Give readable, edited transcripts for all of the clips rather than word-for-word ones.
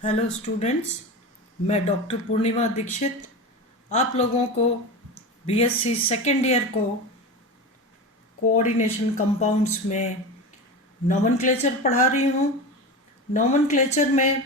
Hello students, मैं doctor पूर्णिमा दीक्षित आप लोगों को बीएससी सेकेंड ईयर को कोऑर्डिनेशन कंपाउंड्स में नोमेनक्लेचर पढ़ा रही हूँ। नोमेनक्लेचर में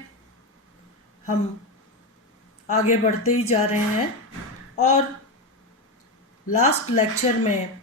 हम आगे बढ़ते ही जा रहे हैं और लास्ट लेक्चर में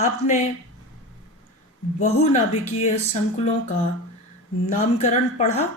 आपने बहुनाभिकीय संकुलों का नामकरण पढ़ा,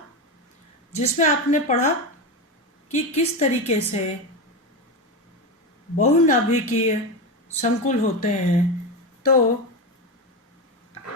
जिसमें आपने पढ़ा कि किस तरीके से बहुनाभिकीय संकुल होते हैं। तो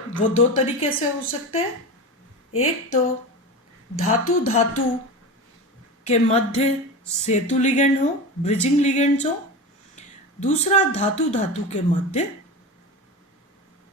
वो दो तरीके से हो सकते हैं। एक तो धातु धातु के मध्य सेतु लिगेंड हो, ब्रिजिंग लिगेंड्स हो। दूसरा धातु धातु के मध्य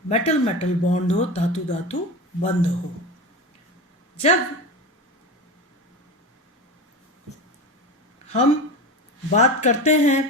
मेटल मेटल बॉन्ड हो, धातु धातु बंध हो। जब हम बात करते हैं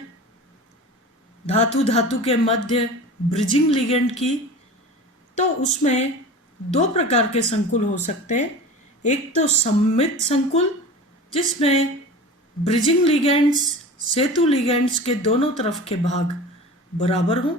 धातु धातु के मध्य ब्रिजिंग लिगेंड की, तो उसमें दो प्रकार के संकुल हो सकते हैं। एक तो सममित संकुल, जिसमें ब्रिजिंग लिगेंड्स सेतु लिगेंड्स के दोनों तरफ के भाग बराबर हों।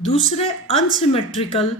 दूसरे अनसिमेट्रिकल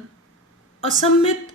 असममित,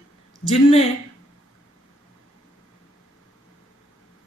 जिनमें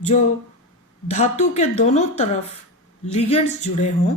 जो धातु के दोनों तरफ लिगेंड्स जुड़े हों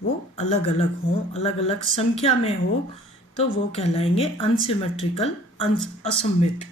वो अलग अलग हों, अलग अलग संख्या में हो, तो वो कहलाएंगे अनसिमेट्रिकल असममित।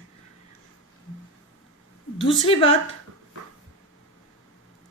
दूसरी बात,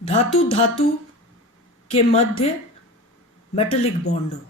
धातु धातु के मध्य मेटेलिक बॉन्ड हो,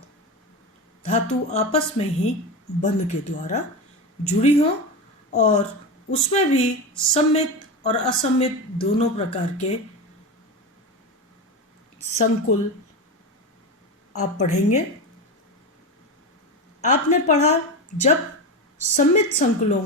धातु आपस में ही बंध के द्वारा जुड़ी हो, और उसमें भी सममित और असममित दोनों प्रकार के संकुल आप पढ़ेंगे। आपने पढ़ा जब सममित संकुलों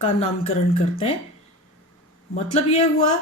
का नामकरण करते हैं, मतलब यह हुआ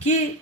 कि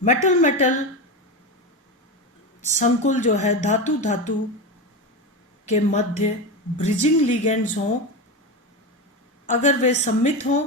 मेटल मेटल संकुल जो है धातु धातु के मध्य ब्रिजिंग लिगेंड्स हों, अगर वे सममित हों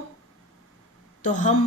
तो हम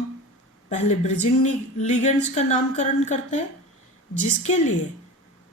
पहले ब्रिजिंग लिगेंड्स का नामकरण करते हैं, जिसके लिए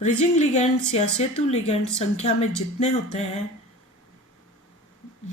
ब्रिजिंग लिगेंड्स या सेतु लिगेंड संख्या में जितने होते हैं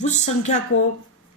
उस संख्या को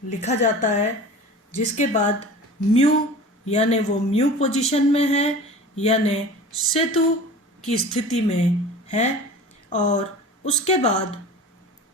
लिखा जाता है, जिसके बाद म्यू यानी वो म्यू पोजीशन में है यानी सेतु की स्थिति में है। और उसके बाद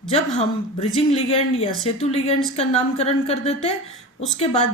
जब हम ब्रिजिंग लिगेंड या सेतु लिगेंड्स का नामकरण कर देते हैं, उसके बाद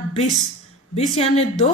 बिस यानी दो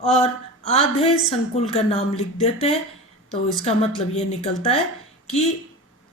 और आधे संकुल का नाम लिख देते हैं। तो इसका मतलब ये निकलता है कि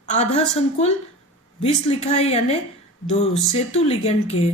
आधा संकुल बिस लिखा है, यानी दो सेतु लिगेंड के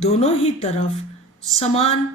दोनों ही तरफ समान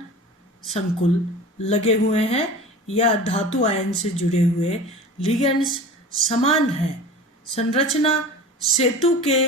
संकुल लगे हुए हैं, या धातु आयन से जुड़े हुए लिगेंड्स समान हैं। संरचना सेतु के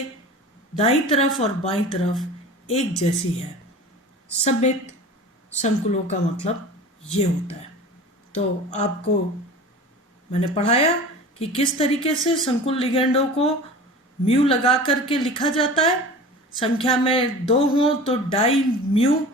दाईं तरफ और बाईं तरफ एक जैसी है। सममित संकुलों का मतलब ये होता है। तो आपको मैंने पढ़ाया कि किस तरीके से संकुल लिगेंडों को म्यू लगा करके लिखा जाता है। संख्या में दो हों तो डाई म्यू।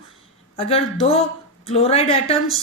अगर दो क्लोराइड एटम्स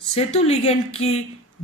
सेतु लिगेंड की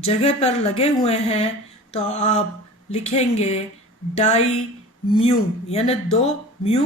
जगह पर लगे हुए हैं तो आप लिखेंगे डाई म्यू, यानी दो म्यू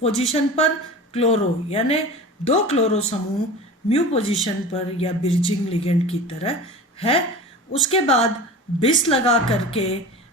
पोजीशन पर क्लोरो, यानी दो क्लोरो समूह म्यू पोजीशन पर या ब्रिजिंग लिगेंड की तरह है। उसके बाद बिस लगा करके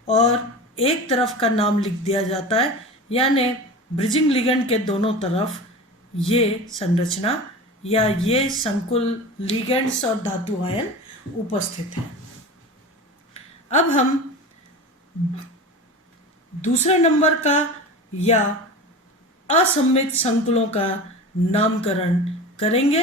और एक तरफ का नाम लिख दिया जाता है, यानी ब्रिजिंग लिगेंड के दोनों तरफ ये संरचना या ये संकुल लिगेंड्स और धातु आयन उपस्थित हैं। अब हम दूसरे नंबर का या असममित संकुलों का नामकरण करेंगे।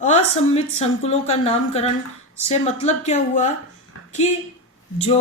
असममित संकुलों का नामकरण से मतलब क्या हुआ कि जो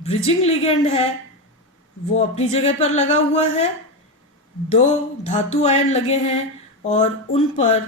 ब्रिजिंग लिगेंड है वो अपनी जगह पर लगा हुआ है, दो धातु आयन लगे हैं और उन पर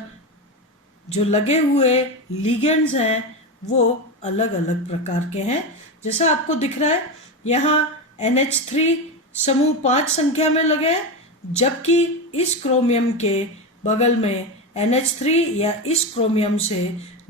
जो लगे हुए लिगेंड्स हैं वो अलग अलग प्रकार के हैं। जैसा आपको दिख रहा है यहाँ NH3 समूह 5 संख्या में लगे हैं, जबकि इस क्रोमियम के बगल में NH3 या इस क्रोमियम से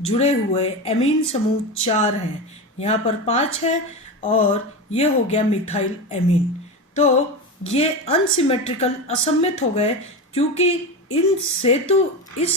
जुड़े हुए एमीन समूह 4 हैं। यहाँ पर 5 है और ये हो गया मिथाइल एमीन। तो ये अनसिमेट्रिकल असममित हो गए, क्योंकि इस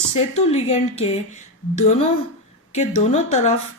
सेतु लिगेंड के दोनों तरफ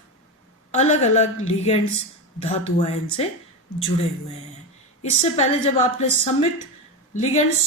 अलग अलग लिगेंड्स धातु आयन से जुड़े हुए हैं। इससे पहले जब आपने सममित लिगेंड्स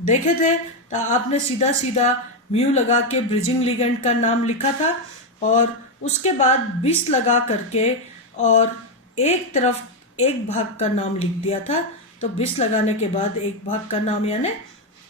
देखे थे तो आपने सीधा सीधा म्यू लगा के ब्रिजिंग लिगेंड का नाम लिखा था और उसके बाद बिस लगा करके और एक तरफ एक भाग का नाम लिख दिया था। तो बिस लगाने के बाद एक भाग का नाम, यानी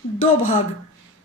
2 भाग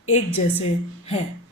एक जैसे हैं।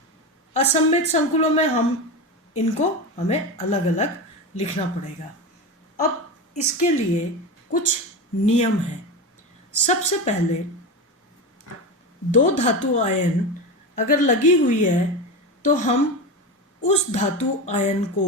असममित संकुलों में हमें अलग अलग लिखना पड़ेगा। अब इसके लिए कुछ नियम हैं। सबसे पहले 2 धातु आयन अगर लगी हुई है तो हम उस धातु आयन को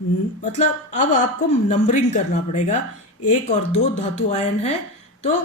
मतलब अब आपको नंबरिंग करना पड़ेगा। 1 और 2 धातु आयन है तो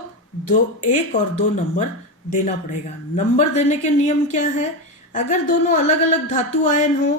1 और 2 नंबर देना पड़ेगा। नंबर देने के नियम क्या है? अगर दोनों अलग अलग धातु आयन हो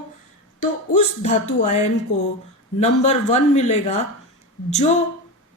तो उस धातु आयन को नंबर 1 मिलेगा जो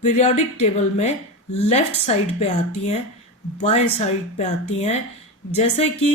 पीरियोडिक टेबल में लेफ्ट साइड पे आती हैं, बाएं साइड पे आती हैं। जैसे कि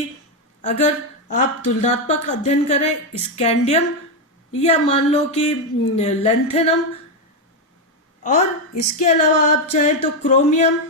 अगर आप तुलनात्मक अध्ययन करें स्कैंडियम या मान लो कि लेंथेनम, और इसके अलावा आप चाहें तो क्रोमियम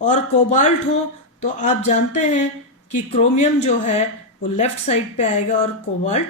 और कोबाल्ट हो, तो आप जानते हैं कि क्रोमियम जो है वो लेफ्ट साइड पे आएगा और कोबाल्ट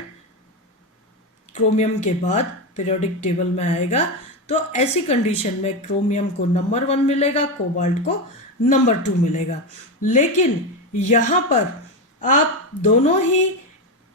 क्रोमियम के बाद पीरियोडिक टेबल में आएगा। तो ऐसी कंडीशन में क्रोमियम को नंबर 1 मिलेगा, कोबाल्ट को नंबर 2 मिलेगा। लेकिन यहाँ पर आप दोनों ही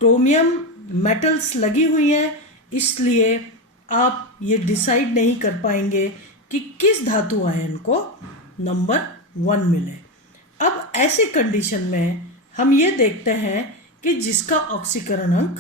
क्रोमियम मेटल्स लगी हुई हैं, इसलिए आप ये डिसाइड नहीं कर पाएंगे कि किस धातु आयन को नंबर 1 मिले। अब ऐसी कंडीशन में हम ये देखते हैं कि जिसका ऑक्सीकरण अंक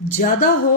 ज़्यादा हो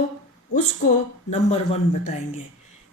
उसको नंबर 1 बताएंगे।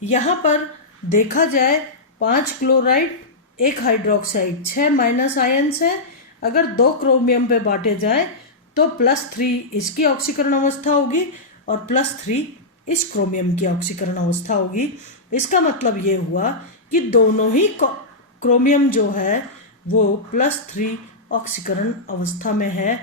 यहाँ पर देखा जाए 5 क्लोराइड 1 हाइड्रोक्साइड 6 माइनस आयन्स हैं। अगर 2 क्रोमियम पे बांटे जाए तो +3 इसकी ऑक्सीकरण अवस्था होगी और +3 इस क्रोमियम की ऑक्सीकरण अवस्था होगी। इसका मतलब ये हुआ कि दोनों ही क्रोमियम जो है वो +3 ऑक्सीकरण अवस्था में है।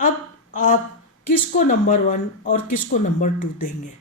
अब आप किसको नंबर 1 और किसको नंबर 2 देंगे,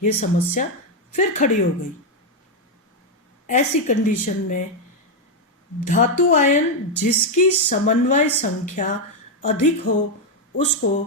ये समस्या फिर खड़ी हो गई। ऐसी कंडीशन में धातु आयन जिसकी समन्वय संख्या अधिक हो उसको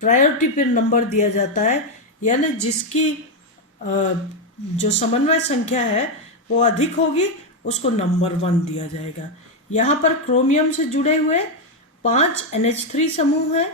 प्रायोरिटी पे नंबर दिया जाता है, यानी जिसकी जो समन्वय संख्या है वो अधिक होगी उसको नंबर 1 दिया जाएगा। यहाँ पर क्रोमियम से जुड़े हुए 5 NH3 समूह हैं,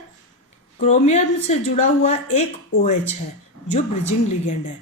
क्रोमियम से जुड़ा हुआ एक OH है जो ब्रिजिंग लिगेंड है,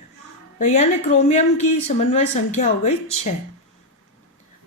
तो यानी क्रोमियम की समन्वय संख्या हो गई 6।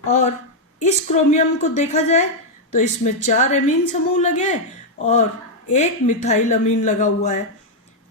और इस क्रोमियम को देखा जाए तो इसमें 4 एमीन समूह लगे हैं और एक मिथाइल अमीन लगा हुआ है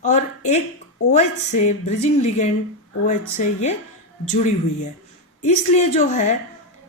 और एक OH से ब्रिजिंग लिगेंड OH से ये जुड़ी हुई है। इसलिए जो है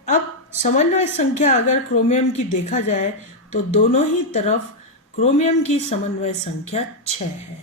अब समन्वय संख्या अगर क्रोमियम की देखा जाए तो दोनों ही तरफ क्रोमियम की समन्वय संख्या 6 है।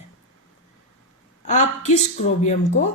आप किस क्रोमियम को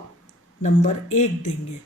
नंबर 1 देंगे?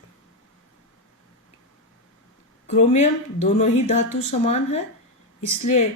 क्रोमियम दोनों ही धातु समान है, इसलिए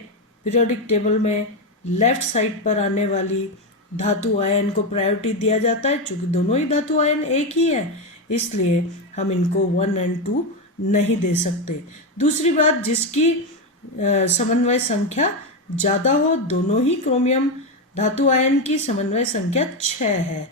पीरियोडिक टेबल में लेफ्ट साइड पर आने वाली धातु आयन को प्रायोरिटी दिया जाता है। चूंकि दोनों ही धातु आयन एक ही है इसलिए हम इनको 1 और 2 नहीं दे सकते। दूसरी बात, जिसकी समन्वय संख्या ज़्यादा हो, दोनों ही क्रोमियम धातु आयन की समन्वय संख्या 6 है।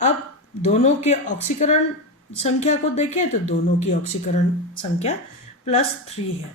अब दोनों के ऑक्सीकरण संख्या को देखें तो दोनों की ऑक्सीकरण संख्या +3 है।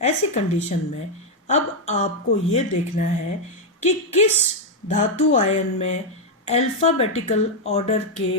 ऐसी कंडीशन में अब आपको ये देखना है कि किस धातु आयन में अल्फाबेटिकल ऑर्डर के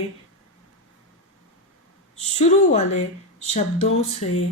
शुरू वाले शब्दों से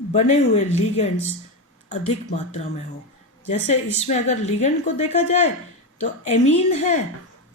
बने हुए लिगेंड्स अधिक मात्रा में हो। जैसे इसमें अगर लिगेंड को देखा जाए तो एमीन है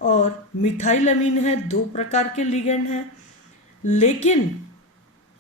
और मिथाइल अमीन है, 2 प्रकार के लिगेंड हैं। लेकिन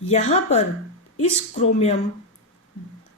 यहाँ पर इस क्रोमियम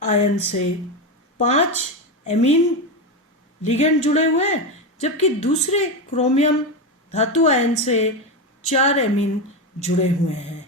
आयन से 5 एमीन लिगेंड जुड़े हुए हैं, जबकि दूसरे क्रोमियम धातु आयन से 4 एमीन जुड़े हुए हैं।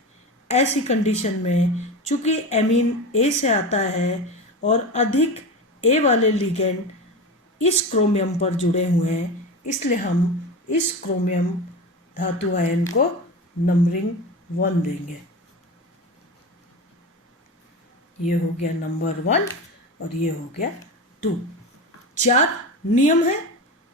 ऐसी कंडीशन में चूंकि एमीन ए से आता है और अधिक ए वाले लिगेंड इस क्रोमियम पर जुड़े हुए हैं, इसलिए हम इस क्रोमियम धातु आयन को नंबरिंग 1 देंगे। ये हो गया नंबर 1 और ये हो गया 2। 4 नियम है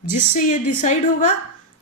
जिससे ये डिसाइड होगा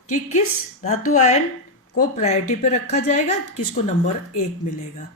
कि किस धातु आयन को प्रायोरिटी पे रखा जाएगा, किसको नंबर 1 मिलेगा।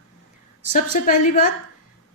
सबसे पहली बात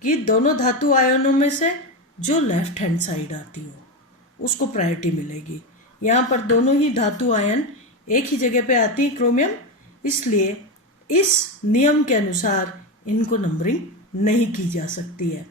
कि दोनों धातु आयनों में से जो लेफ्ट हैंड साइड आती हो उसको प्रायोरिटी मिलेगी। यहाँ पर दोनों ही धातु आयन एक ही जगह पे आती है क्रोमियम, इसलिए इस नियम के अनुसार इनको नंबरिंग नहीं की जा सकती है।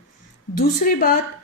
दूसरी बात,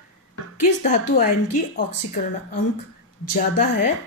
किस धातु आयन की ऑक्सीकरण अंक ज़्यादा है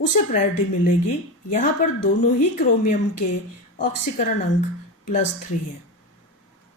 उसे प्रायोरिटी मिलेगी। यहाँ पर दोनों ही क्रोमियम के ऑक्सीकरण अंक +3 है।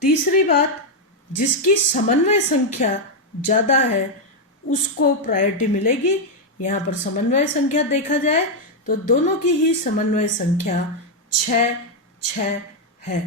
तीसरी बात, जिसकी समन्वय संख्या ज़्यादा है उसको प्रायोरिटी मिलेगी। यहाँ पर समन्वय संख्या देखा जाए तो दोनों की ही समन्वय संख्या 6 है।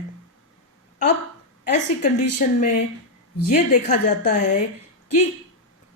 अब ऐसी कंडीशन में ये देखा जाता है कि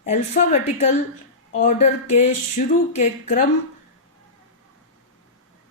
अल्फाबेटिकल ऑर्डर के शुरू के क्रम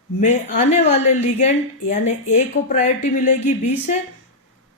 में आने वाले लिगेंड, यानी ए को प्रायोरिटी मिलेगी बी से,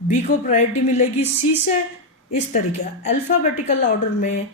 बी को प्रायोरिटी मिलेगी सी से। इस तरीके अल्फाबेटिकल ऑर्डर में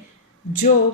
जो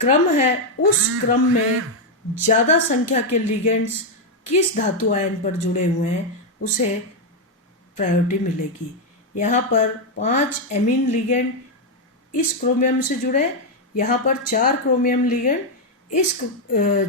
क्रम है उस क्रम में ज़्यादा संख्या के लिगेंड्स किस धातु आयन पर जुड़े हुए हैं उसे प्रायोरिटी मिलेगी। यहाँ पर 5 एमीन लिगेंड इस क्रोमियम से जुड़े, यहाँ पर 4 क्रोमियम लिगेंड इस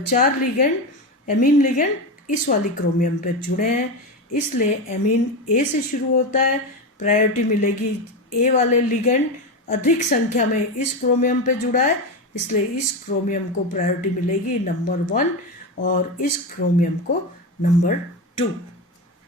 4 लिगेंड एमीन लिगेंड इस वाली क्रोमियम पे जुड़े हैं, इसलिए एमीन ए से शुरू होता है, प्रायोरिटी मिलेगी ए वाले लिगेंड अधिक संख्या में इस क्रोमियम पे जुड़ा है, इसलिए इस क्रोमियम को प्रायोरिटी मिलेगी नंबर 1 और इस क्रोमियम को नंबर 2।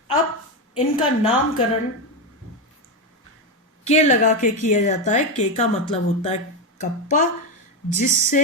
अब इनका नामकरण के लगा के किया जाता है। के का मतलब होता है कप्पा, जिससे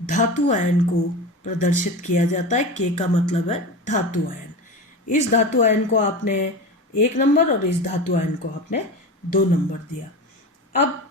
धातु आयन को प्रदर्शित किया जाता है। के का मतलब है धातु आयन। इस धातु आयन को आपने 1 नंबर और इस धातु आयन को आपने 2 नंबर दिया। अब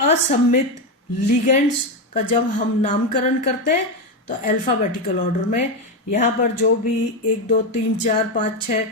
असम्मित लिगेंड्स का जब हम नामकरण करते हैं तो अल्फाबेटिकल ऑर्डर में यहाँ पर जो भी 1 2 3 4 5 6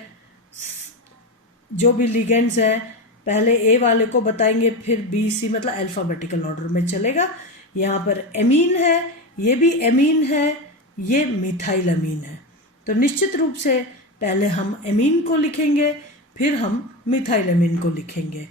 जो भी लिगेंड्स हैं पहले ए वाले को बताएंगे, फिर बी सी, मतलब अल्फाबेटिकल ऑर्डर में चलेगा। यहाँ पर एमीन है, ये भी एमीन है, ये मिथाइल अमीन है, तो निश्चित रूप से पहले हम एमीन को लिखेंगे फिर हम मिथाइल अमीन को लिखेंगे।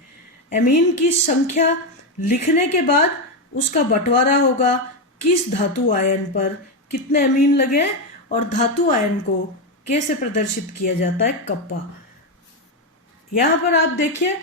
एमीन की संख्या लिखने के बाद उसका बंटवारा होगा किस धातु आयन पर कितने अमीन लगे हैं, और धातु आयन को कैसे प्रदर्शित किया जाता है, कप्पा। यहाँ पर आप देखिए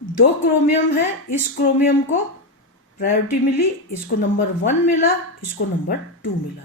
2 क्रोमियम है, इस क्रोमियम को प्रायोरिटी मिली, इसको नंबर 1 मिला, इसको नंबर 2 मिला।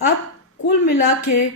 अब कुल मिला के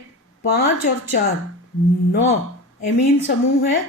5 और 4 9 एमीन समूह है,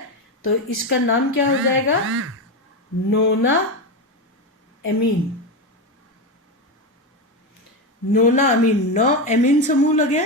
तो इसका नाम क्या हो जाएगा, नोना एमीन। नोना अमीन, 9 एमीन समूह लगे।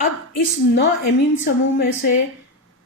अब इस 9 एमीन समूह में से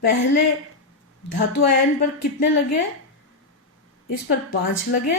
पहले धातु आयन पर कितने लगे, इस पर 5 लगे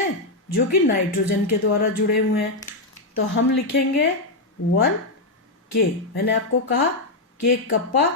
जो कि नाइट्रोजन के द्वारा जुड़े हुए हैं, तो हम लिखेंगे 1 के। मैंने आपको कहा के कप्पा,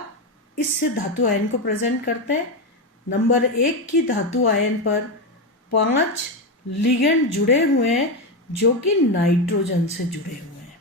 इससे धातु आयन को प्रेजेंट करते हैं। नंबर 1 की धातु आयन पर 5 लिगेंड जुड़े हुए हैं जो कि नाइट्रोजन से जुड़े हुए हैं।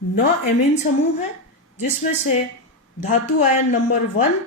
9 एमीन समूह है जिसमें से धातु आयन नंबर 1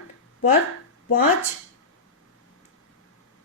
पर 5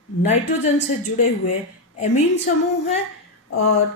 नाइट्रोजन से जुड़े हुए एमीन समूह है, और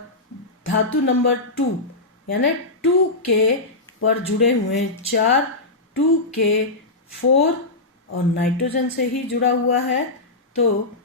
धातु नंबर 2 यानी 2K पर जुड़े हुए 4 2K4 और नाइट्रोजन से ही जुड़ा हुआ है, तो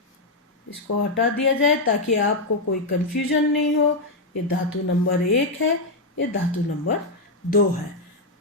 इसको हटा दिया जाए ताकि आपको कोई कंफ्यूजन नहीं हो। ये धातु नंबर 1 है, ये धातु नंबर 2 है।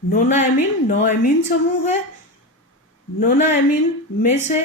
नोना एमीन 9 एमीन समूह है नोनाएमीन में से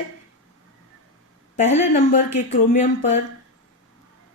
पहले नंबर के क्रोमियम पर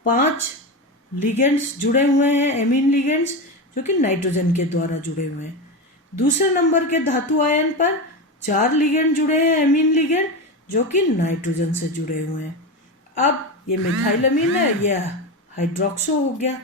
5 लिगेंड्स जुड़े हुए हैं, एमीन लिगेंड्स, जो कि नाइट्रोजन के द्वारा जुड़े हुए हैं। दूसरे नंबर के धातु आयन पर 4 लिगेंड जुड़े हैं, एमीन लिगेंड, जो कि नाइट्रोजन से जुड़े हुए हैं। अब ये मिथाइलमीन है, ये हाइड्रोक्सो हो गया।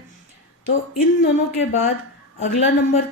तो इन दोनों के बाद अगला नंबर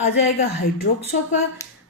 आ जाएगा हाइड्रोक्सो का।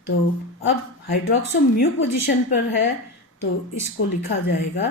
तो अब हाइड्रोक्सो म्यू पोजीशन पर है, तो इसको लिखा जाएगा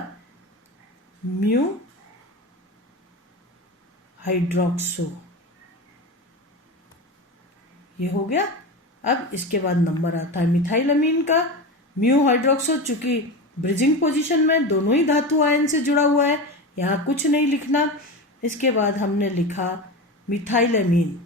म्यू हाइड्रोक्सो। ये हो गया। अब इसके बाद नंबर आता है मिथाइलमीन का, म्यू हाइड्रोक्सो। चूंकि ब्रिजिंग पोजीशन में दोनों ही धातु आयन से जुड़ा हुआ है, यहाँ कुछ नहीं लिखना। इसके बाद हमने लिखा मिथाइलमीन।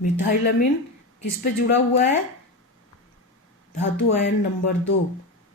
मिथाइलमीन किस पे जुड़ा हुआ है? धातु आयन नंबर 2।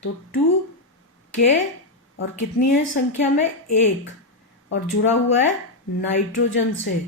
तो 2K और कितनी है संख्या में? 1, और जुड़ा हुआ है नाइट्रोजन से,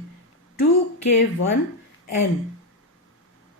2K1N।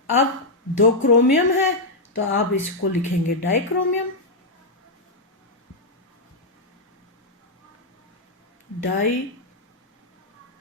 अब 2 क्रोमियम है, तो आप इसको लिखेंगे डाइक्रोमियम।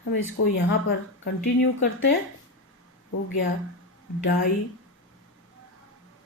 हम इसको यहां पर कंटिन्यू करते हैं। हो गया डाई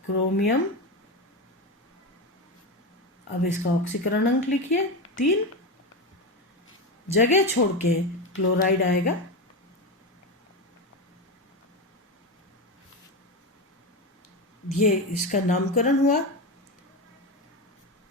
क्रोमियम। अब इसका ऑक्सीकरण अंक लिखिए 3, जगह छोड़ के क्लोराइड आएगा। ये इसका नामकरण हुआ।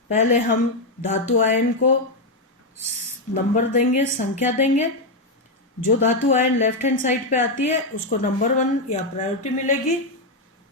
पहले हम धातु आयन को नंबर देंगे, संख्या देंगे। जो धातु आयन लेफ्ट हैंड साइड पे आती है उसको नंबर 1 या प्रायोरिटी मिलेगी।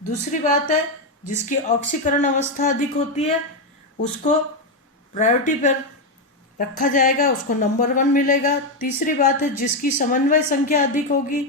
दूसरी बात है, जिसकी ऑक्सीकरण अवस्था अधिक होती है उसको प्रायोरिटी पर रखा जाएगा, उसको नंबर 1 मिलेगा। तीसरी बात है, जिसकी समन्वय संख्या अधिक होगी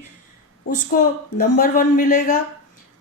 उसको नंबर 1 मिलेगा।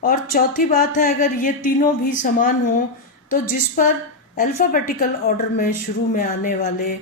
और चौथी बात है, अगर ये तीनों भी समान हो तो जिस पर अल्फाबेटिकल ऑर्डर में शुरू में आने वाले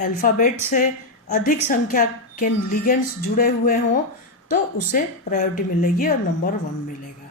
अल्फाबेट से अधिक संख्या के लिगेंड्स जुड़े हुए हों तो उसे प्रायोरिटी मिलेगी और नंबर 1 मिलेगा।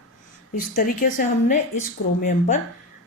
इस तरीके से हमने इस क्रोमियम पर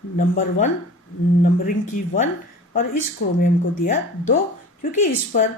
नंबर 1 नंबरिंग की 1 और इस क्रोमियम को दिया 2, क्योंकि इस पर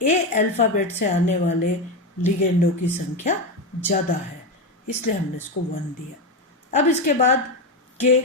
ए अल्फाबेट से आने वाले लिगेंडों की संख्या ज़्यादा है, इसलिए हमने इसको 1 दिया। अब इसके बाद के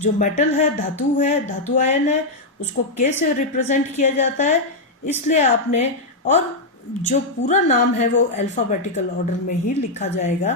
जो मेटल है, धातु आयन है, उसको के से रिप्रेजेंट किया जाता है, इसलिए आपने, और जो पूरा नाम है वो अल्फाबेटिकल ऑर्डर में ही लिखा जाएगा।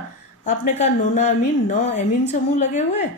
आपने कहा नोनाएमीन, 9 एमीन समूह लगे हुए,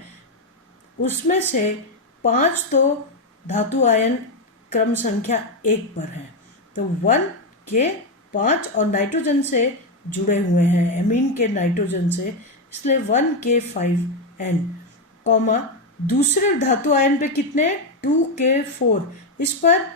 उसमें से 5 तो धातु आयन क्रम संख्या 1 पर है, तो 1K 5 और नाइट्रोजन से जुड़े हुए हैं, एमीन के नाइट्रोजन से, इसलिए 1K5N, कॉमा दूसरे धातु आयन पे कितने? 2K4। इस पर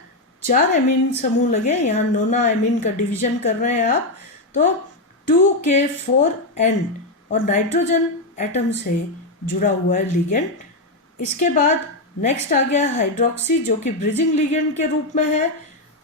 4 एमीन समूह लगे, यहाँ नोना एमीन का डिवीजन कर रहे हैं आप, तो 2K4N और नाइट्रोजन एटम से जुड़ा हुआ है लिगेंड। इसके बाद नेक्स्ट आ गया हाइड्रोक्सी, जो कि ब्रिजिंग लिगेंड के रूप में है।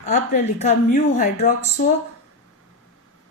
आपने लिखा म्यू हाइड्रोक्सो,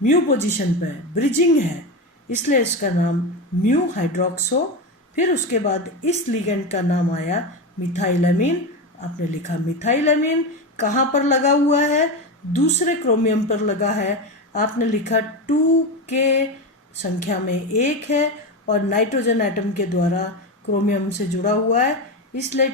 म्यू पोजीशन पे ब्रिजिंग है, इसलिए इसका नाम म्यू हाइड्रोक्सो। फिर उसके बाद इस लिगेंड का नाम आया मिथाइलमीन। आपने लिखा मिथाइलमीन। कहाँ पर लगा हुआ है? दूसरे क्रोमियम पर लगा है। आपने लिखा 2K संख्या में 1 है और नाइट्रोजन एटम के द्वारा क्रोमियम से जुड़ा हुआ है, इसलिए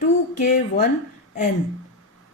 2K1N।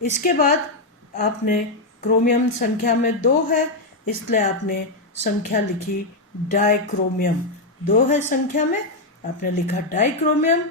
इसके बाद आपने क्रोमियम संख्या में 2 है, इसलिए आपने संख्या लिखी डाइक्रोमियम। 2 है संख्या में, आपने लिखा डाइक्रोमियम।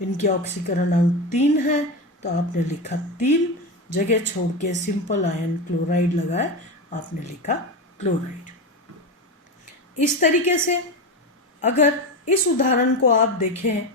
इनकी ऑक्सीकरण अंक 3 है, तो आपने लिखा 3, जगह छोड़ के सिंपल आयन क्लोराइड लगाए, आपने लिखा क्लोराइड। इस तरीके से अगर इस उदाहरण को आप देखें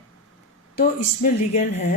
तो इसमें लिगेंड है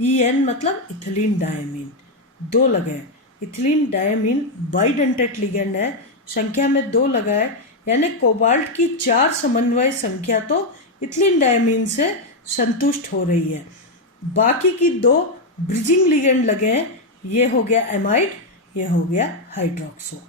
EN, मतलब इथिलीन डायमीन, 2 लगे। इथिलीन डायमीन बाइडेंटेट लिगेंड है, संख्या में 2 लगा है, यानी कोबाल्ट की 4 समन्वय संख्या तो इथिलीन डायमीन से संतुष्ट हो रही है। बाकी की 2 ब्रिजिंग लिगेंड लगे हैं, ये हो गया एमाइड, ये हो गया हाइड्रोक्सो।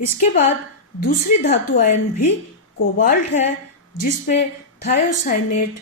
इसके बाद दूसरी धातु आयन भी कोबाल्ट है, जिसपे थायोसाइनेट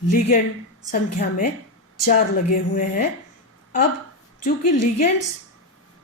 लिगेंड संख्या में 4 लगे हुए हैं। अब चूंकि लिगेंड्स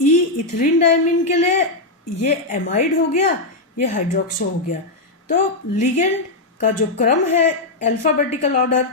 ई इथिलीन डायमीन के लिए ये एमाइड हो गया, ये हाइड्रोक्सो हो गया, तो लिगेंड का जो क्रम है अल्फाबेटिकल ऑर्डर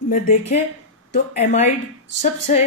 में देखें तो एमाइड सबसे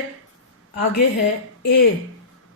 आगे है ए,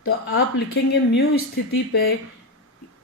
तो आप लिखेंगे म्यू स्थिति पे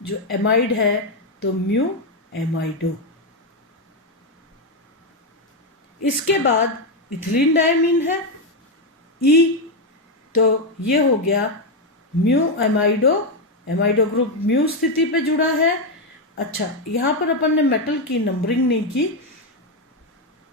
जो एमाइड है तो म्यू एमाइडो। इसके बाद इथिलीन डायमीन है ई, तो ये हो गया म्यू एमाइडो, एमाइडो ग्रुप म्यू स्थिति पे जुड़ा है। अच्छा, यहाँ पर अपन ने मेटल की नंबरिंग नहीं की,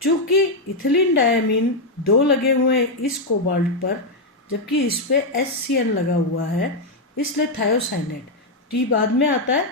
चूंकि इथिलीन डायमीन 2 लगे हुए हैं इस कोबाल्ट पर, जबकि इस पे SCN लगा हुआ है, इसलिए थायोसाइनेट टी बाद में आता है,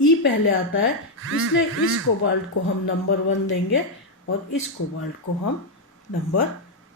ई पहले आता है, इसलिए इस कोबाल्ट को हम नंबर 1 देंगे और इस कोबाल्ट को हम नंबर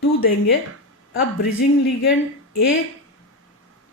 2 देंगे। अब ब्रिजिंग लिगेंड ए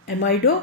एमाइडो,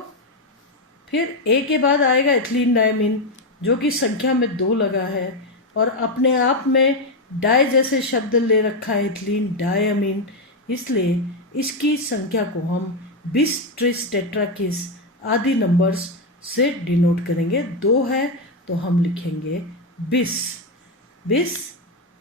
फिर ए के बाद आएगा इथिलीन डायमीन जो कि संख्या में 2 लगा है और अपने आप में डाई जैसे शब्द ले रखा है इथिलीन डायमीन, इसलिए इसकी संख्या को हम 20, 30, टेट्राकिस आदि नंबर्स से डिनोट करेंगे। 2 है तो हम लिखेंगे 20।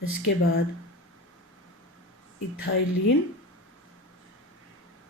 इसके बाद इथाइलीन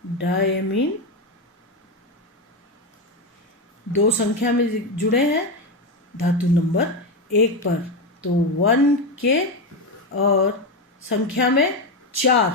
डायमीन 2 संख्या में जुड़े हैं धातु नंबर 1 पर, तो 1K और संख्या में 4,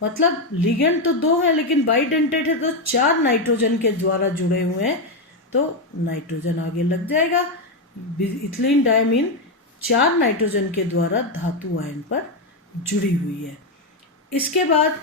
मतलब लिगेंड तो 2 है लेकिन बाइडेंटेट है तो 4 नाइट्रोजन के द्वारा जुड़े हुए हैं, तो नाइट्रोजन आगे लग जाएगा। इथिलीन डायमीन 4 नाइट्रोजन के द्वारा धातु आयन पर जुड़ी हुई है। इसके बाद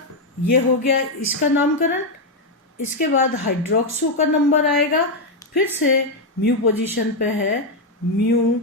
ये हो गया इसका नामकरण। इसके बाद हाइड्रोक्सो का नंबर आएगा, फिर से म्यू पोजीशन पे है, म्यू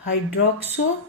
हाइड्रोक्सो,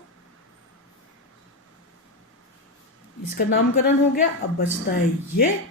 इसका नामकरण हो गया। अब बचता है ये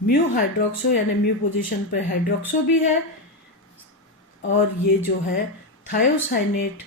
म्यू हाइड्रोक्सो, यानी म्यू पोजीशन पे हाइड्रोक्सो भी है, और ये जो है थायोसाइनेट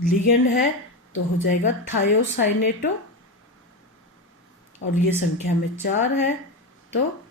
लिगेंड है तो हो जाएगा थायोसाइनेटो, और ये संख्या में 4 है तो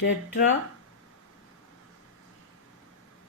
टेट्रा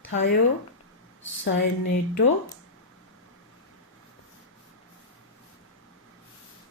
थायोसाइनेटो।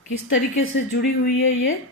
किस तरीके से जुड़ी हुई है ये,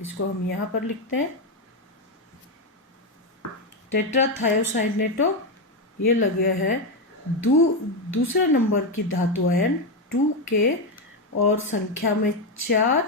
इसको हम यहां पर लिखते हैं टेट्रा थायोसाइनेटो। ये लगे है दूसरे नंबर की धातु आयन 2K और संख्या में 4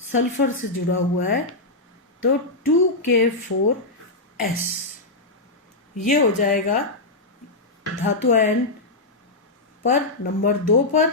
सल्फर से जुड़ा हुआ है, तो 2K4S ये हो जाएगा धातु आयन पर नंबर 2 पर।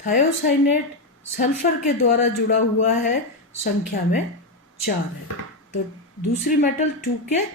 थायोसाइनेट सल्फर के द्वारा जुड़ा हुआ है, संख्या में 4 है, तो दूसरी मेटल 2K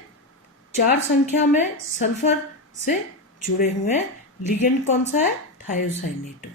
4 संख्या में सल्फर से जुड़े हुए हैं। लिगेंड कौन सा है, थायोसाइनेटो।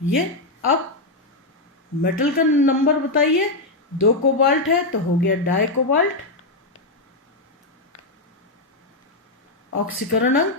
ये अब मेटल का नंबर बताइए, 2 कोबाल्ट है तो हो गया डाई कोबाल्ट। ऑक्सीकरण अंक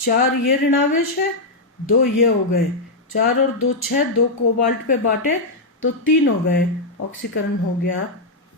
4 ये ऋणावेश है, 2 ये हो गए, 4 और 2 6, 2 कोबाल्ट पे बांटे तो 3 हो गए, ऑक्सीकरण हो गया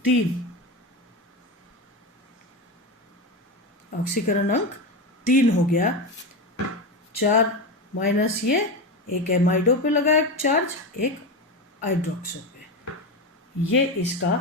3, ऑक्सीकरण अंक 3 हो गया। 4 माइनस ये, एक एमाइडो पे लगा एक चार्ज, एक हाइड्रोक्सो पे, ये इसका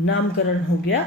नामकरण हो गया।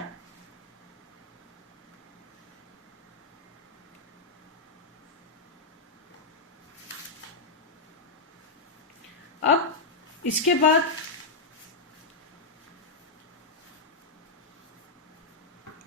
अब इसके बाद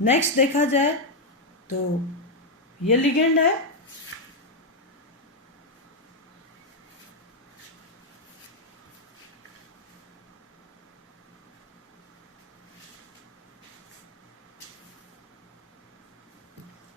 नेक्स्ट देखा जाए तो ये लिगेंड है,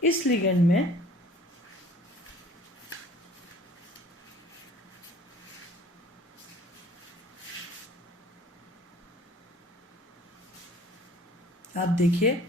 इस लिगेंड में आप देखिए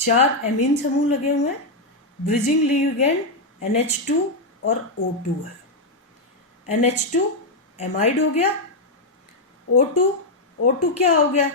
4 एमीन समूह लगे हुए हैं, ब्रिजिंग लिगेंड NH2 और O2 है। NH2 एमाइड हो गया, O2 क्या हो गया,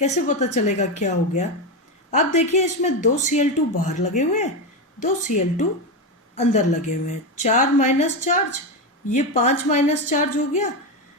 कैसे पता चलेगा क्या हो गया? आप देखिए इसमें 2 Cl2 बाहर लगे हुए हैं, 2 Cl2 अंदर लगे हुए हैं, 4 माइनस चार्ज, ये 5 माइनस चार्ज हो गया।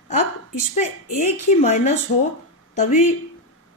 अब इस पे एक ही माइनस हो तभी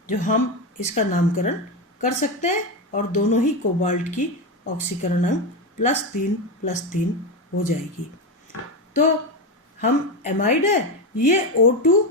जो हम इसका नामकरण कर सकते हैं, और दोनों ही कोबाल्ट की ऑक्सीकरण अंक +3 हो जाएगी। तो हम एमाइड है, ये O2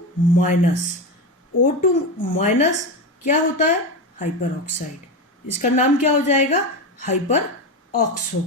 माइनस क्या होता है? Hyper oxide. इसका नाम क्या हो जाएगा? Hyper oxo.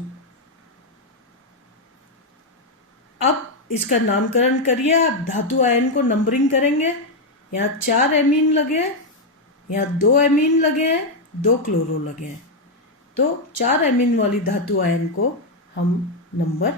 अब इसका नामकरण करिए आप, धातु आयन को नंबरिंग करेंगे। यहाँ 4 एमीन लगे हैं, यहाँ 2 एमीन लगे हैं, 2 क्लोरो लगे हैं। तो 4 एमीन वाली धातु आयन को हम नंबर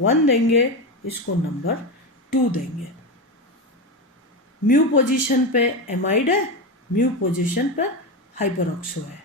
1 देंगे, इसको नंबर 2 देंगे। म्यू पोजीशन पे एमाइड है, म्यू पोजीशन पर हाइपर ऑक्सो है।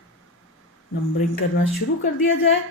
नंबरिंग करना शुरू कर दिया जाए।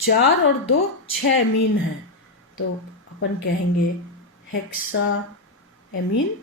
4 और 2 6 एमीन हैं, तो अपन कहेंगे हेक्सा एमीन।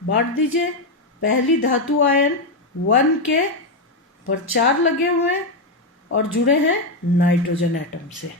बांट दीजिए। पहली धातु आयन 1 के पर 4 लगे हुए हैं और जुड़े हैं नाइट्रोजन एटम से।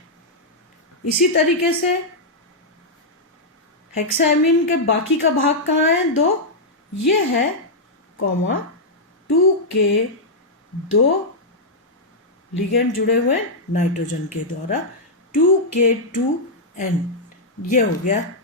इसी तरीके से हेक्साएमीन के बाकी का भाग कहाँ है? 2, ये है कॉमा 2 के 2 लिगेंड जुड़े हुए नाइट्रोजन के द्वारा, 2K2N, ये हो गया।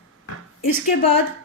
इसके बाद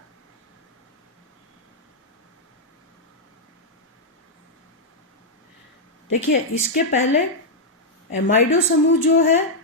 देखिए इसके पहले एमाइडो समूह जो है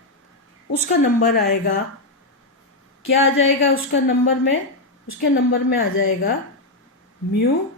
उसका नंबर आएगा, क्या आ जाएगा उसका नंबर में? उसके नंबर में आ जाएगा म्यू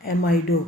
एमाइडो।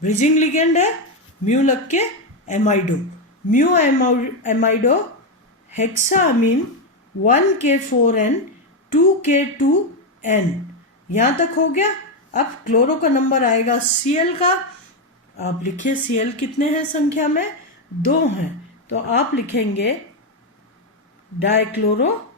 ब्रिजिंग लिगेंड है, म्यू लग के एमाइडो, म्यू एमाइडो हेक्साअमीन 1K4N 2K2N। यहाँ तक हो गया। अब क्लोरो का नंबर आएगा Cl का। आप लिखिए Cl कितने हैं संख्या में? 2 हैं, तो आप लिखेंगे डाइक्लोरो,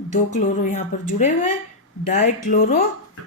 दो क्लोरो यहां पर जुड़े हुए हैं, डाइक्लोरो,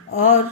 और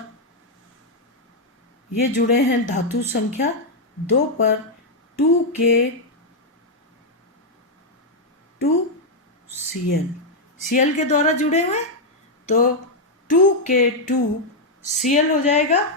ये जुड़े हैं धातु संख्या 2 पर 2K2Cl, Cl के द्वारा जुड़े हुए, तो 2K2Cl हो जाएगा।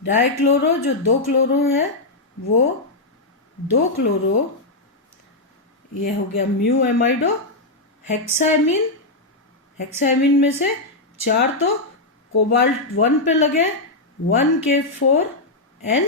डाइक्लोरो जो 2 क्लोरो है वो 2 क्लोरो, ये हो गया म्यू एमाइडो। हेक्साएमीन, हेक्साएमीन में से 4 तो कोबाल्ट 1 पे लगे, 1K4N।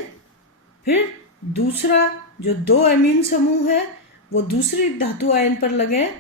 फिर दूसरा जो 2 एमीन समूह है वो दूसरी धातु आयन पर लगे,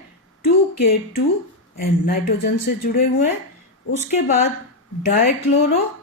2K2N, नाइट्रोजन से जुड़े हुए हैं। उसके बाद डाइक्लोरो,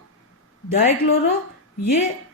डाइक्लोरो ये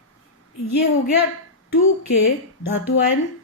हो गया 2K, धातु आयन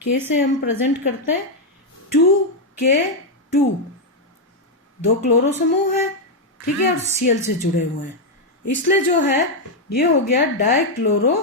K से हम प्रेजेंट करते हैं, 2K2, 2 क्लोरो समूह है, ठीक है, और Cl से जुड़े हुए हैं, इसलिए जो है ये हो गया डाइक्लोरो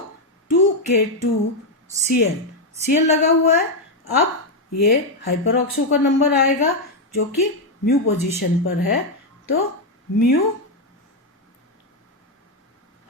2K2Cl, Cl लगा हुआ है। अब ये हाइपर ऑक्सो का नंबर आएगा जो कि म्यू पोजीशन पर है, तो म्यू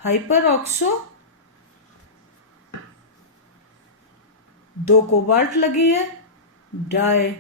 हाइपर ऑक्सो, 2 कोबाल्ट लगी है, डाई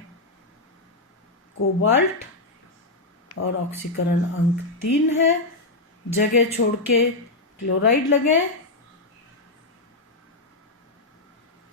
कोबाल्ट, और ऑक्सीकरण अंक 3 है, जगह छोड़ के क्लोराइड लगे,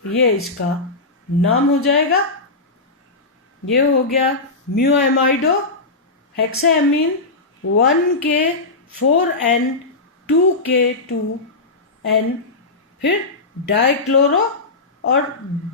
ये इसका नाम हो जाएगा। ये हो गया म्यू एमाइडो हेक्साएमीन 1K4N 2K2N, फिर डाइक्लोरो, और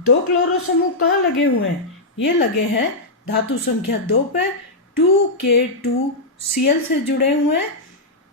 2 क्लोरो समूह कहाँ लगे हुए हैं? ये लगे हैं धातु संख्या 2 पे, 2K2Cl से जुड़े हुए हैं।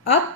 अब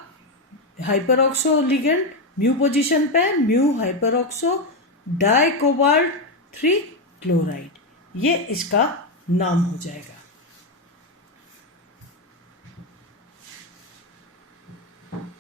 हाइपरऑक्सो लिगेंड म्यू पोजीशन पे, म्यू हाइपरऑक्सो डाई कोबाल्ट 3 क्लोराइड, ये इसका नाम हो जाएगा।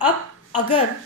अब अगर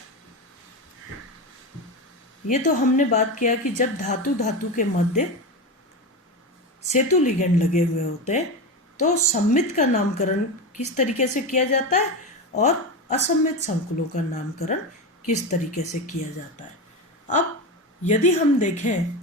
ये तो हमने बात किया कि जब धातु धातु के मध्य सेतु लिगेंड लगे हुए होते हैं तो सम्मित का नामकरण किस तरीके से किया जाता है और असम्मित संकुलों का नामकरण किस तरीके से किया जाता है। अब यदि हम देखें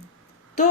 तो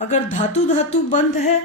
अगर धातु धातु बंध है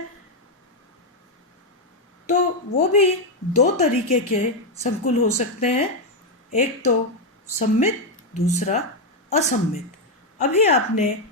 तो वो भी 2 तरीके के संकुल हो सकते हैं, एक तो सम्मित, दूसरा असम्मित। अभी आपने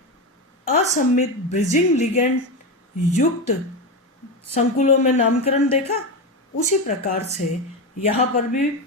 असम्मित ब्रिजिंग लिगेंड युक्त संकुलों में नामकरण देखा, उसी प्रकार से यहाँ पर भी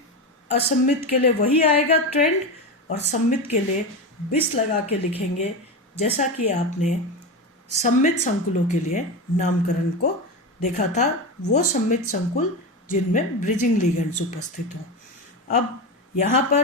असम्मित के लिए वही आएगा ट्रेंड, और सम्मित के लिए बिस लगा के लिखेंगे, जैसा कि आपने सम्मित संकुलों के लिए नामकरण को देखा था, वो सम्मित संकुल जिनमें ब्रिजिंग लिगेंड्स उपस्थित हों। अब यहाँ पर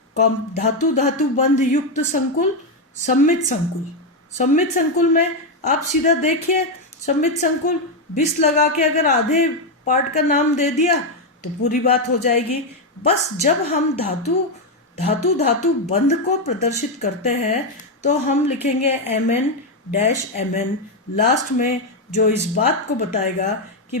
धातु धातु बंध युक्त संकुल, सम्मित संकुल। सम्मित संकुल में आप सीधा देखिए, सम्मित संकुल बिस लगा के अगर आधे पार्ट का नाम दे दिया तो पूरी बात हो जाएगी। बस जब हम धातु धातु बंध को प्रदर्शित करते हैं तो हम लिखेंगे Mn-Mn लास्ट में, जो इस बात को बताएगा कि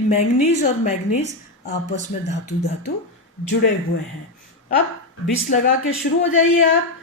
मैंगनीज और मैंगनीज आपस में धातु धातु जुड़े हुए हैं। अब बिस लगा के शुरू हो जाइए आप,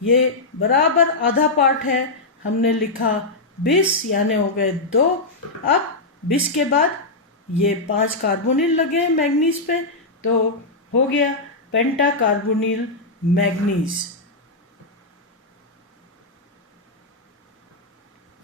ये बराबर आधा पार्ट है, हमने लिखा बिस, यानी हो गए 2। अब बिस के बाद ये 5 कार्बोनिल लगे मैंगनीज पे, तो हो गया पेंटा कार्बोनिल मैंगनीज,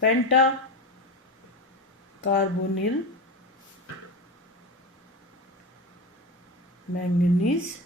पेंटा कार्बोनिल मैंगनीज।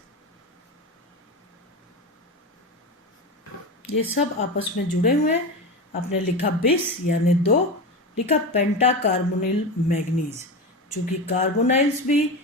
ये सब आपस में जुड़े हुए हैं। आपने लिखा बिस यानी 2, लिखा पेंटा कार्बोनिल मैंगनीज। चूँकि कार्बोनाइल्स भी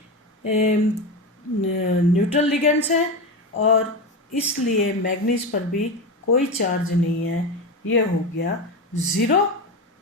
न्यूट्रल लिगेंड्स हैं और इसलिए मैंगनीज पर भी कोई चार्ज नहीं है, ये हो गया 0।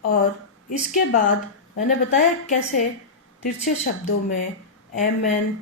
और इसके बाद मैंने बताया कैसे तिरछे शब्दों में Mn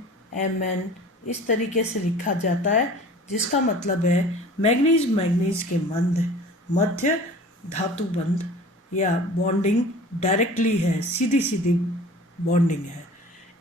इस तरीके से लिखा जाता है, जिसका मतलब है मैंगनीज मैंगनीज के मध्य धातु बंध या बॉन्डिंग डायरेक्टली है, सीधी सीधी बॉन्डिंग है।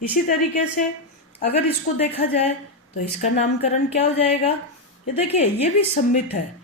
इसी तरीके से अगर इसको देखा जाए तो इसका नामकरण क्या हो जाएगा, ये देखिए ये भी सम्मित है।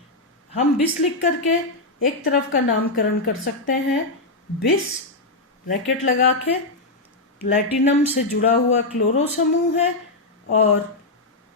हम बिस लिख करके एक तरफ का नामकरण कर सकते हैं, बिस ब्रैकेट लगा के, प्लैटिनम से जुड़ा हुआ क्लोरो समूह है और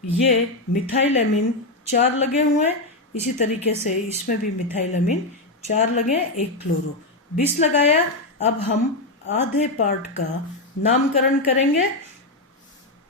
ये मिथाइल एमीन 4 लगे हुए हैं। इसी तरीके से इसमें भी मिथाइल एमीन 4 लगे, 1 क्लोरो, बिस लगाया। अब हम आधे पार्ट का नामकरण करेंगे,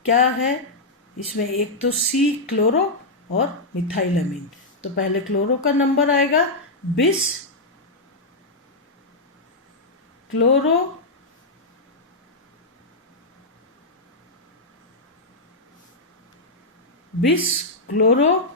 क्या है इसमें, एक तो C क्लोरो और मिथाइल एमीन। तो पहले क्लोरो का नंबर आएगा बिस क्लोरो, बिस क्लोरो,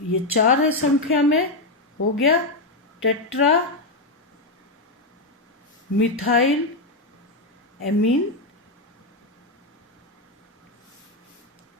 ये 4 है संख्या में, हो गया टेट्रा मिथाइल एमीन,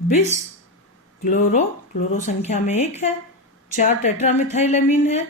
बिस क्लोरो, क्लोरो संख्या में 1 है, 4 टेट्रा मिथाइल एमीन है,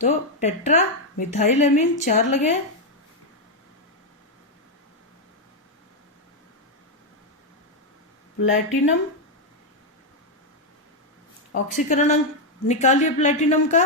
तो टेट्रा मिथाइल एमीन 4 लगे। प्लैटिनम, ऑक्सीकरण निकालिए प्लैटिनम का,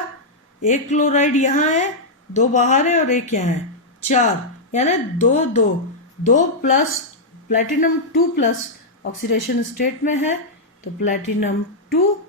1 क्लोराइड यहाँ है, 2 बाहर है और 1 यहाँ है, 4, यानी 2 plus platinum 2 plus oxidation state में है, तो प्लैटिनम 2,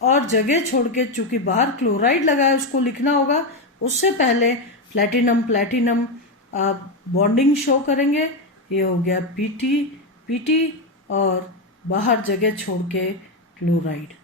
और जगह छोड़ के चूंकि बाहर क्लोराइड लगा है उसको लिखना होगा, उससे पहले प्लैटिनम आप बॉन्डिंग शो करेंगे। ये हो गया पीटी और बाहर जगह छोड़ के क्लोराइड,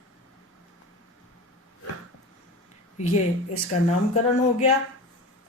ये इसका नामकरण हो गया।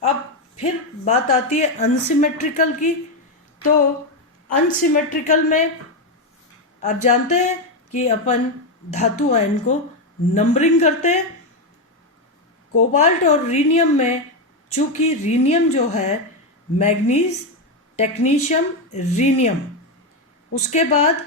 अब फिर बात आती है अनसिमेट्रिकल की। तो अनसिमेट्रिकल में आप जानते हैं कि अपन धातु आयन को नंबरिंग करते हैं। कोबाल्ट और रीनियम में चूंकि रीनियम जो है मैग्नीज, टेक्नीशियम, रीनियम, उसके बाद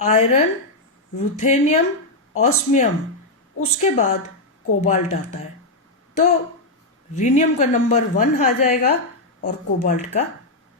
आयरन, रुथेनियम, ऑस्मियम, उसके बाद कोबाल्ट आता है। तो रीनियम का नंबर 1 आ जाएगा और कोबाल्ट का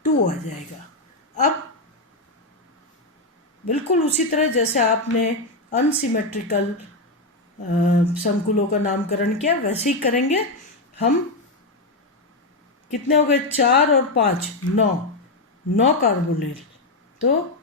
2 आ जाएगा। अब बिल्कुल उसी तरह जैसे आपने अनसिमेट्रिकल संकुलों का नामकरण किया वैसे ही करेंगे हम। कितने हो गए? 4 और 5, 9 कार्बोनिल। तो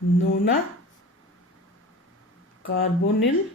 नोना कार्बोनिल,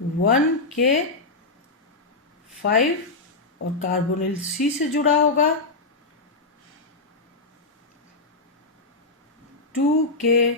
वन के 5 और कार्बोनिल सी से जुड़ा होगा, 2 के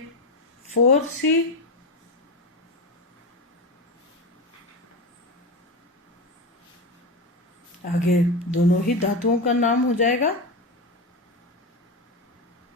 4C, आगे दोनों ही धातुओं का नाम हो जाएगा।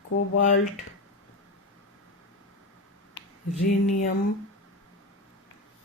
कोबाल्ट, रीनियम,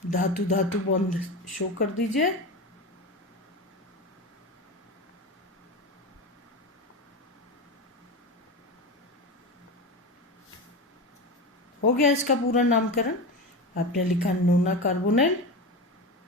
धातु धातु बॉन्ड शो कर दीजिए। हो गया इसका पूरा नामकरण। आपने लिखा नोना कार्बोनिल,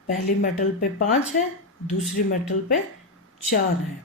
पहली मेटल पे 5 है, दूसरी मेटल पे 4 है,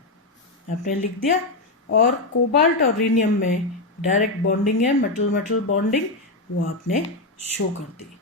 आपने लिख दिया। और कोबाल्ट और रीनियम में डायरेक्ट बॉन्डिंग है, मेटल मेटल बॉन्डिंग, वो आपने शो कर दी।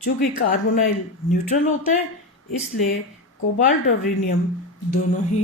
चूँकि कार्बोनाइल न्यूट्रल होते हैं इसलिए कोबाल्ट और रीनियम दोनों ही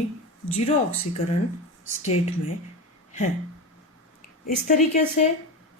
0 ऑक्सीकरण स्टेट में हैं। इस तरीके से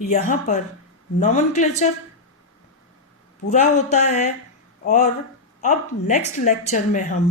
यहाँ पर नॉमेनक्लेचर पूरा होता है। और अब नेक्स्ट लेक्चर में हम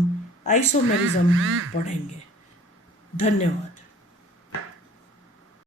आइसोमेरिज्म पढ़ेंगे। धन्यवाद।